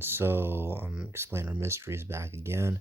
And so I'm explaining our mysteries back again.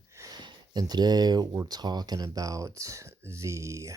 And today we're talking about the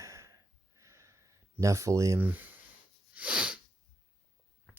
Nephilim.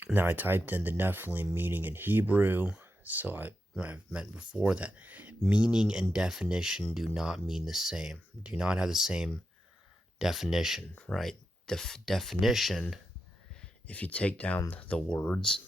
Now I typed in the Nephilim meaning in Hebrew. So I've meant before that meaning and definition do not mean the same. Do not have the same definition, right? Definition, if you take down the words,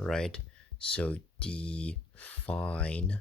right? So define,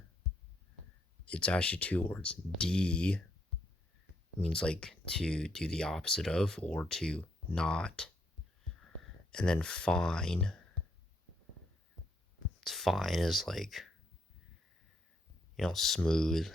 it's actually two words. De means like to do the opposite of or to not. And then fine. Fine is like, smooth.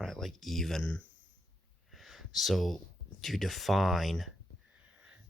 Right? Like even. So to define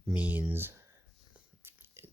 means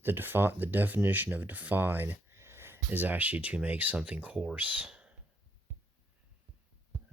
the definition of define is actually to make something coarse,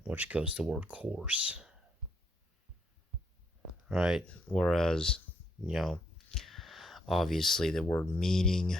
which goes the word coarse, right? Whereas, obviously the word mean,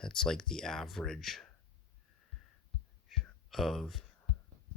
that's like the average of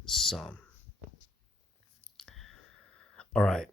some. All right.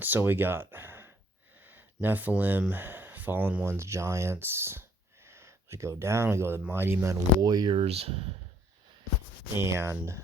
So we got Nephilim, fallen ones, giants. We go down, we go to the mighty men, warriors, and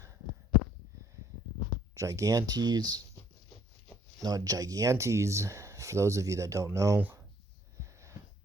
gigantes. Not gigantes, for those of you that don't know.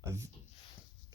I've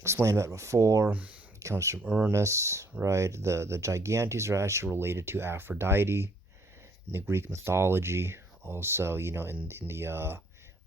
explained that before. It comes from Uranus, right? The gigantes are actually related to Aphrodite in the Greek mythology. Also, in the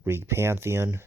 Greek pantheon.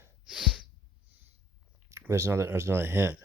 There's another hint.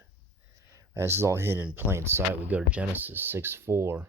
This is all hidden in plain sight. We go to Genesis 6:4.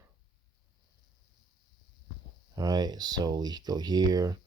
Alright, so we go here.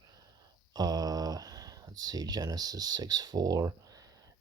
Let's see, Genesis 6:4.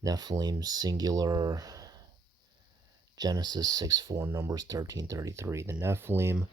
Nephilim singular. Genesis 6:4, Numbers 13:33. The Nephilim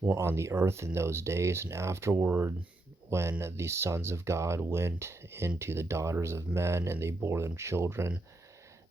were on the earth in those days, and afterward, when the sons of God went into the daughters of men, and they bore them children,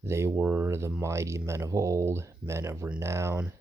they were the mighty men of old, men of renown.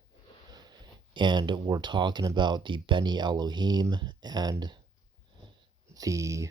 And we're talking about the Beni Elohim and the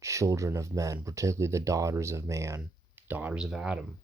children of men, particularly the daughters of man, daughters of Adam.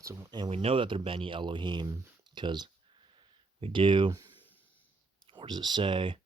So, and we know that they're Beni Elohim because we do. What does it say?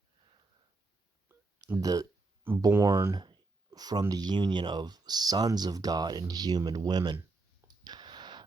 The born from the union of sons of God and human women.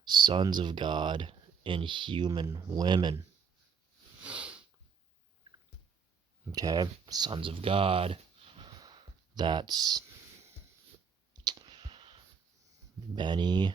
Sons of God and human women. Okay, sons of God. That's Beni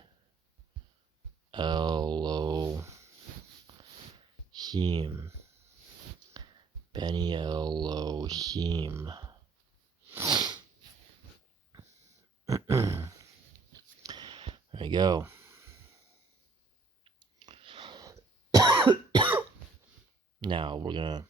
Elohim. Beni Elohim. There you go. Now we're gonna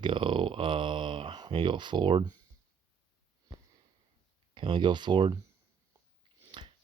go forward. Can we go forward?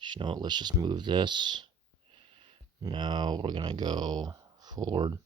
You know what? Let's just move this. Now we're gonna go forward.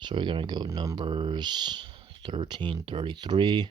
So we're gonna go Numbers 13:33.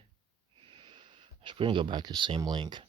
We're gonna go back to the same link.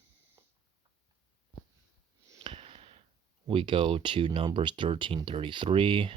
We go to Numbers 13:33.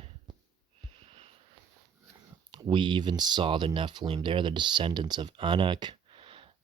We even saw the Nephilim there, the descendants of Anak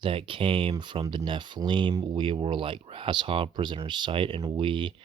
that came from the Nephilim. We were like grasshoppers in our sight, and we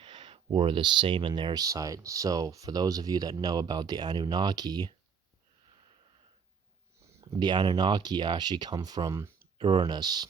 were the same in their sight. So for those of you that know about the Anunnaki actually come from Uranus.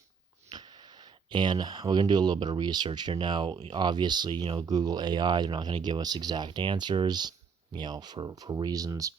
And we're going to do a little bit of research here. Now, obviously, Google AI, they're not going to give us exact answers, for reasons.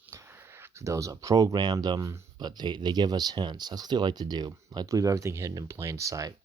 Those that program them, but they give us hints. That's what they like to do. Like to leave everything hidden in plain sight.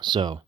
So,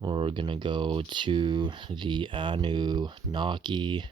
we're going to go to the Anunnaki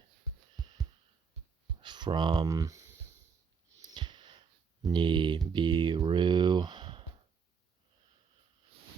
from Nibiru,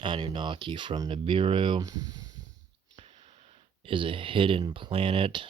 Anunnaki from Nibiru, is a hidden planet,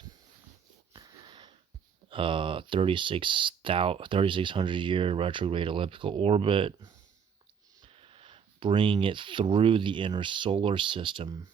3,600 year retrograde elliptical orbit, bringing it through the inner solar system.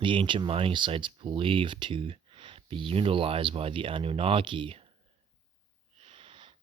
The ancient mining sites believed to be utilized by the Anunnaki,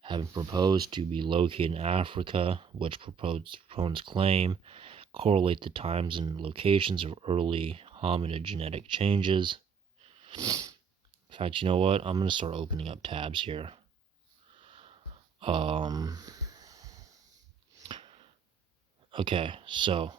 having proposed to be located in Africa, which proponents claim correlate the times and locations of early hominid genetic changes. In fact, you know what? I'm going to start opening up tabs here. Okay, so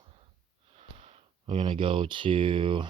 we're going to go to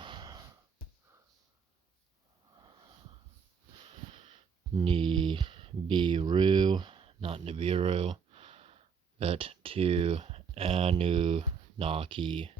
Nibiru, not Nibiru, but to Anunnaki.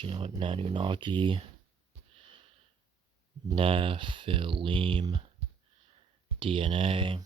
You know what? Anunnaki, Nephilim DNA.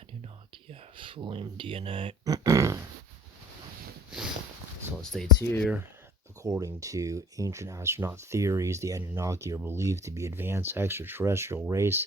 Anunnaki, Nephilim DNA. So it states here, according to ancient astronaut theories, the Anunnaki are believed to be advanced extraterrestrial race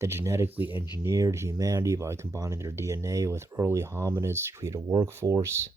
that genetically engineered humanity by combining their DNA with early hominids to create a workforce.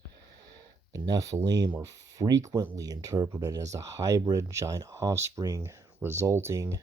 The Nephilim are frequently interpreted as a hybrid giant offspring resulting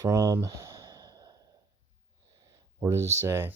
from, what does it say?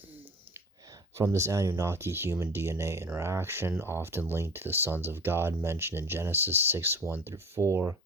From this Anunnaki human DNA interaction, often linked to the sons of God mentioned in Genesis 6:1-4.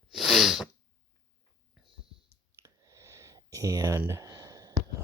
And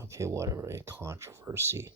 okay, whatever, controversy.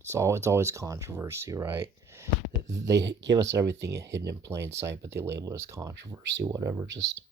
It's always controversy, right? They give us everything hidden in plain sight, but they label it as controversy, whatever. Just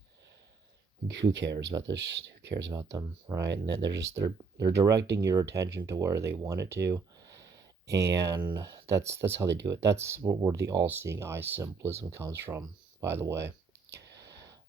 who cares about this? Who cares about them, right? And they're directing your attention to where they want it to, and that's how they do it. That's where the all-seeing eye symbolism comes from, by the way.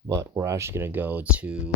But we're actually going to go to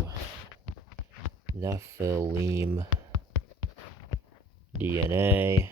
Nephilim DNA,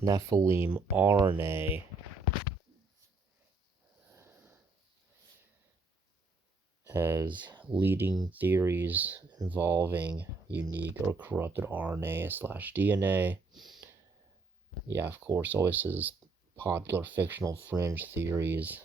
Nephilim RNA, as leading theories involving unique or corrupted RNA/DNA. Yeah, of course, always says popular fictional fringe theories.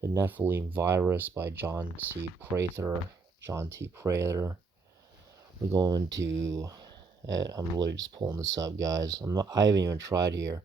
The Nephilim virus by John T. Prather. We're going to, I'm literally just pulling this up, guys. I haven't even tried here.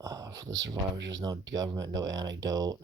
For the survivors, there's no government, no anecdote.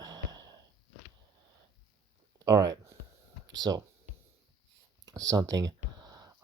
Alright, so something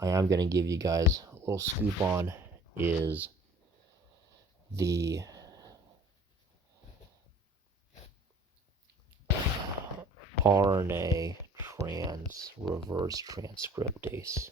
I am going to give you guys a little scoop on is the RNA reverse transcriptase.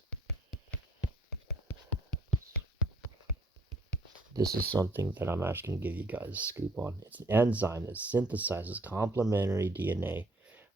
This is something that I'm actually going to give you guys a scoop on. It's an enzyme that synthesizes complementary DNA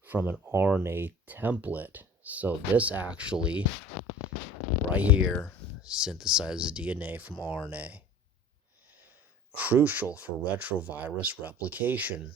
from an RNA template. So this actually, right here, synthesizes DNA from RNA. Crucial for retrovirus replication.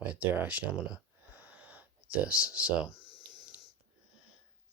Right there, actually, I'm going to this. So,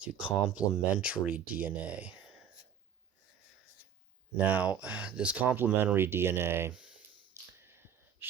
to complementary DNA. Now, this complementary DNA,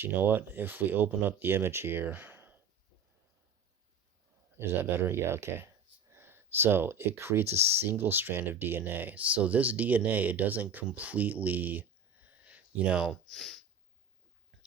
you know what? If we open up the image here, is that better? Yeah, okay. So it creates a single strand of DNA. So this DNA, it doesn't completely, it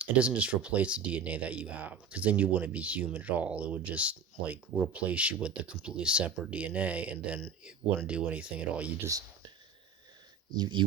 doesn't just replace the DNA that you have, because then you wouldn't be human at all. It would just like replace you with a completely separate DNA, and then it wouldn't do anything at all. You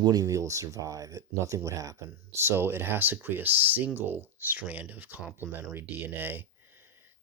wouldn't even be able to survive. Nothing would happen. So it has to create a single strand of complementary DNA,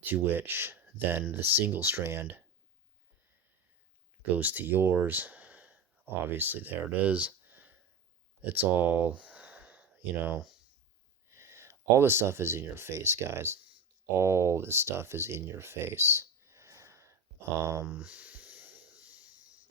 to which then the single strand goes to yours. Obviously, there it is. It's all, All this stuff is in your face, guys. All this stuff is in your face.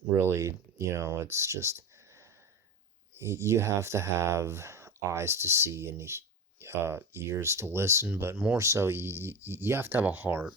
Really, it's just, you have to have eyes to see and ears to listen, but more so, you have to have a heart.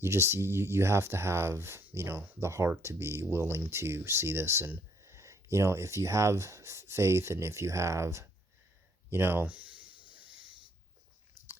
You have to have, the heart to be willing to see this. And, if you have faith, and if you have,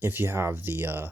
if you have the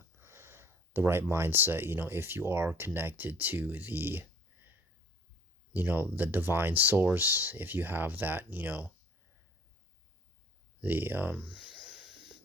right mindset, if you are connected to the, the divine source, if you have that,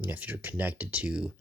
if you're connected to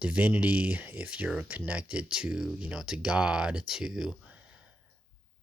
divinity, if you're connected to, to God, to,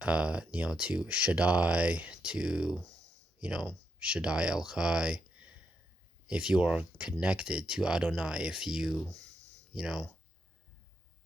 to Shaddai, to, Shaddai El Chai, if you are connected to Adonai, if you,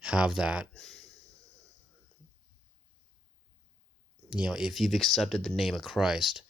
have that, if you've accepted the name of Christ,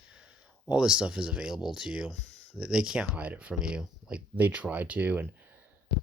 all this stuff is available to you. They can't hide it from you. Like, they try to, and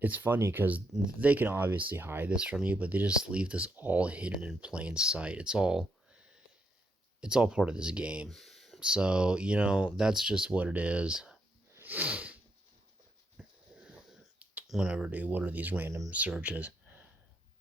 it's funny because they can obviously hide this from you, but they just leave this all hidden in plain sight. It's all part of this game. So, that's just what it is. Whenever, dude, what are these random searches?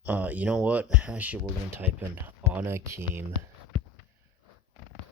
You know what? Actually, we're going to type in Anakim.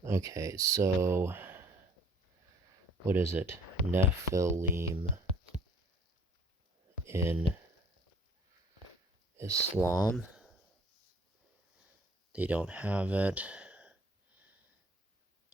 Okay, so what is it? Nephilim in Islam. They don't have it.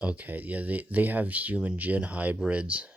Okay, yeah, they have human jinn hybrids.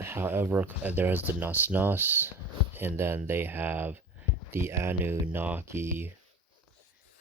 However, there's the Nas, and then they have the Anunnaki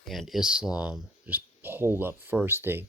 and Islam. Just hold up first thing.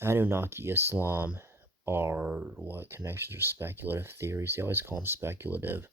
Anunnaki Islam are what connections are speculative theories. They always call them speculative.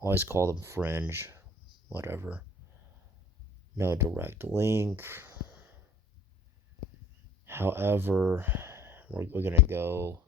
Always call them fringe. Whatever. No direct link. However, we're gonna go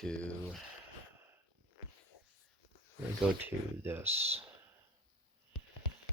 to this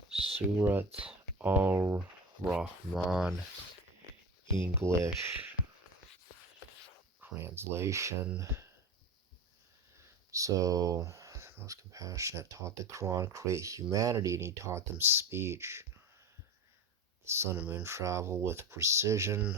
Surat al-Rahman English translation. So, the most compassionate taught the Quran create humanity, and he taught them speech. The sun and moon travel with precision.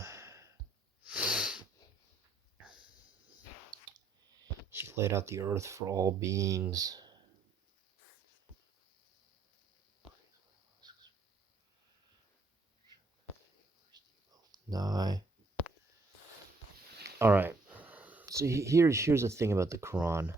He laid out the earth for all beings. Nigh. All right. So here's the thing about the Quran.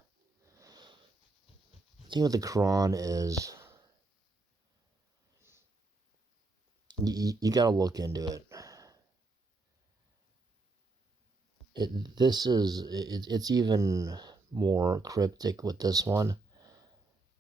The thing with the Quran is you got to look into it. It's even more cryptic with this one,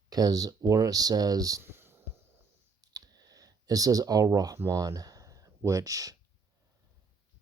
because where it says Al-Rahman, which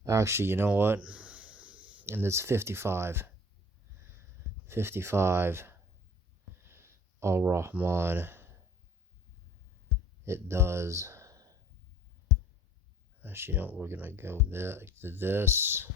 actually, you know what? And it's 55 Al-Rahman. It does. Actually, you know what? We're gonna go back to this.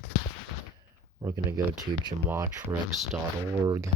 We're gonna go to gematrix.org.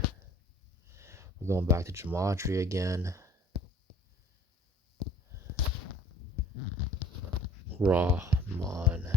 We're going back to gematria again. Rahman.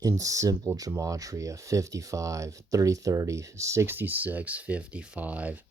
In simple gematria, 55, 30, 30, 66, 55.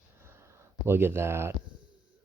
Look at that.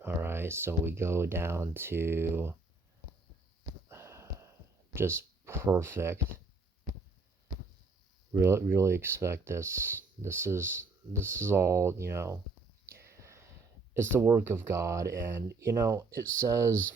Alright, so we go down to just perfect. Really expect this. This is all, it's the work of God. And, it says,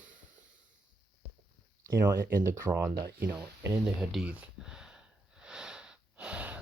in the Quran that, and in the Hadith,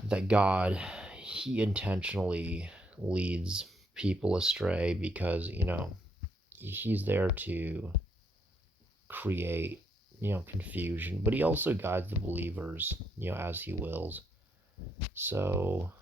that God, he intentionally leads people astray because, he's there to create confusion, but he also guides the believers, as he wills. So,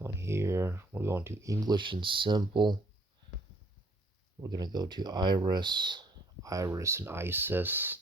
going here, we're going to English and Simple. We're going to go to Iris and Isis.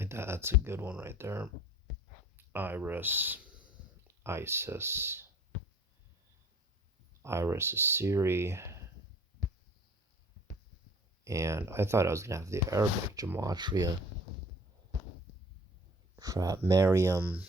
That's a good one right there. Iris, Isis. Iris is Siri. And I thought I was going to have the Arabic gematria. Mariam.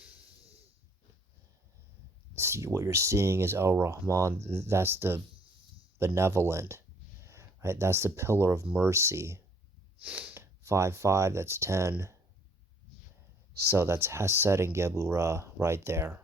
See, what you're seeing is Al-Rahman. That's the benevolent, right? That's the pillar of mercy. 5-5, that's 10. So that's Hesed and Geburah right there.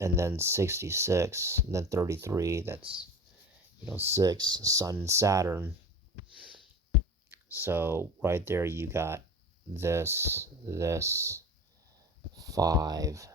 And then 66, and then 33, that's 6, Sun and Saturn. So right there you got this, 5,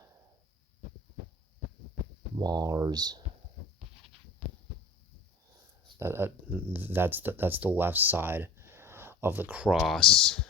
Mars. That's the left side of the cross.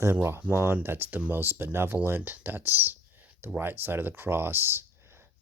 And Rahman, that's the most benevolent. That's the right side of the cross.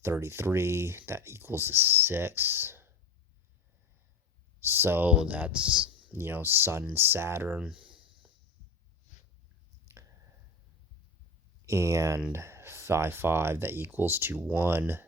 33, that equals 6. So that's, Sun and Saturn. And 5-5, that equals to 1.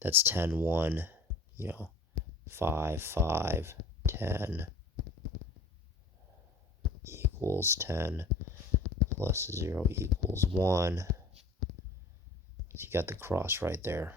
That's 10-1, 5-5, 10 equals 10 plus 0 equals 1. So you got the cross right there.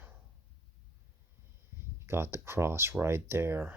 Got the cross right there.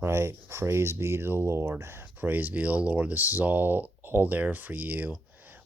Right? Praise be to the Lord. Praise be to the Lord. This is all there for you.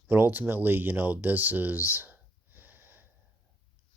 But ultimately,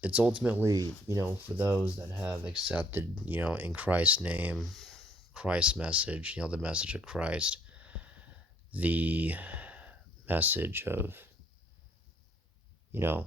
it's ultimately, for those that have accepted, in Christ's name, Christ's message, the message of Christ, the message of, the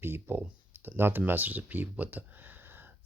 people, not the message of people, but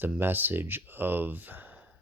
the message of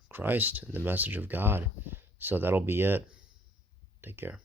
Christ and the message of God. So that'll be it. Take care.